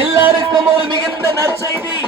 எல்லாருக்கும் ஒரு மிகுந்த நற்செய்தி.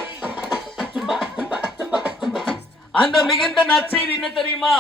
அந்த மிகுந்த நற்செய்தி என்ன தெரியுமா?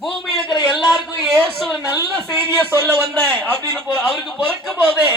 பூமியில் இருக்கிற எல்லாருக்கும் இயேசு நல்ல செய்தியை சொல்ல வந்தேன் அப்படின்னு அவருக்கு பிறக்கும் போதே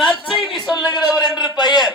நற்செய்தி சொல்லுகிறவர் என்று பெயர்.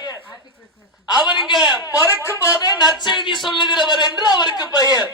அவர் இங்க பிறக்கும் போதே நற்செய்தி சொல்லுகிறவர் என்று அவருக்கு பெயர்.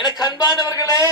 எனக்கு அன்பானவர்களே,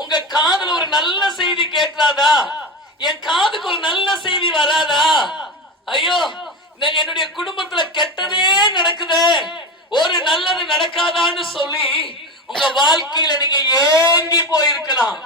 உங்க காதுல ஒரு நல்ல செய்தி கேட்காதா? என் காதுக்கு ஒரு நல்ல செய்தி வராதா? ஐயோ, என்னுடைய குடும்பத்துல கெட்டதே நடக்குது, ஒரு நல்லது நடக்காதான்னு சொல்லி உங்க வாழ்க்கையில நீங்க ஏங்கி போயிருக்கலாம்.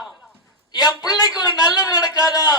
என் பிள்ளைக்கு ஒரு நல்லது நடக்காதா,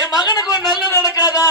என் மகனுக்கு ஒரு நல்லது நடக்காதா,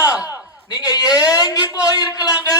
நீங்க ஏங்கி போயிருக்கலாங்க.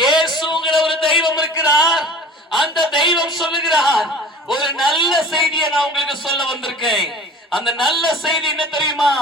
இயேசுங்கிற ஒரு தெய்வம் இருக்கிறார். அந்த தெய்வம் சொல்லுகிறார், ஒரு நல்ல செய்தியை நான் உங்களுக்கு சொல்ல வந்திருக்கேன். அந்த நல்ல செய்தி என்ன தெரியுமா?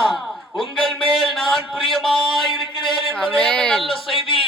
உங்கள் மேல் நான் பிரியமாய் இருக்கிறேன் என்பதே நல்ல செய்தி.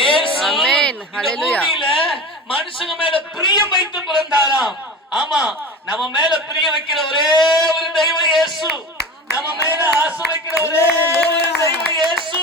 இயேசு இந்த பூமியில மனுஷங்க மேல பிரியம் வைத்து பிறந்தாராம். ஆமா, நம்ம மேல பிரியம் வைக்கிற ஒரே ஒரு தெய்வம் இயேசு. நம்ம மேல ஆசை வைக்கிற ஒரே ஒரு தெய்வம் இயேசு.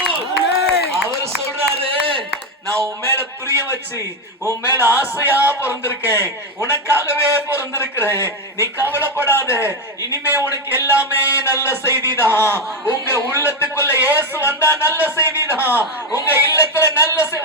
அவர் சொல்றாரு, நான் உன் மேல பிரியம் வச்சு உன் மேல ஆசையா பிறந்திருக்கேன், உனக்காகவே பிறந்திருக்கிறேன். நீ கவலைப்படாத, இனிமே உனக்கு எல்லாமே நல்ல செய்தி தான். உங்க உள்ளத்துக்குள்ள இயேசு வந்தா நல்ல செய்தி தான். உங்க இல்லத்துல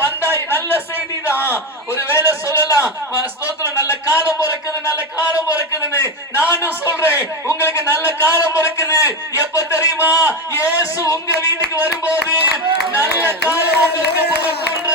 வந்தா நல்ல செய்தி தான். ஒருவேளை சொல்லலாம், ஸ்தோத்திரம், நல்ல காலம் பிறக்குது, நல்ல காலம் பிறக்குதுன்னு. நானும் சொல்றேன், உங்களுக்கு நல்ல காலம் பிறக்குது. எப்ப தெரியுமா? இயேசு உங்க வீட்டுக்கு வரும்போது நல்ல காலம் உங்களுக்கு பிறக்குன்ற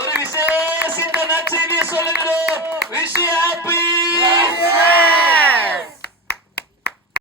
ஒரு விசேஷ நற்செய்தியை சொல்லுகிறோம். Wish you happy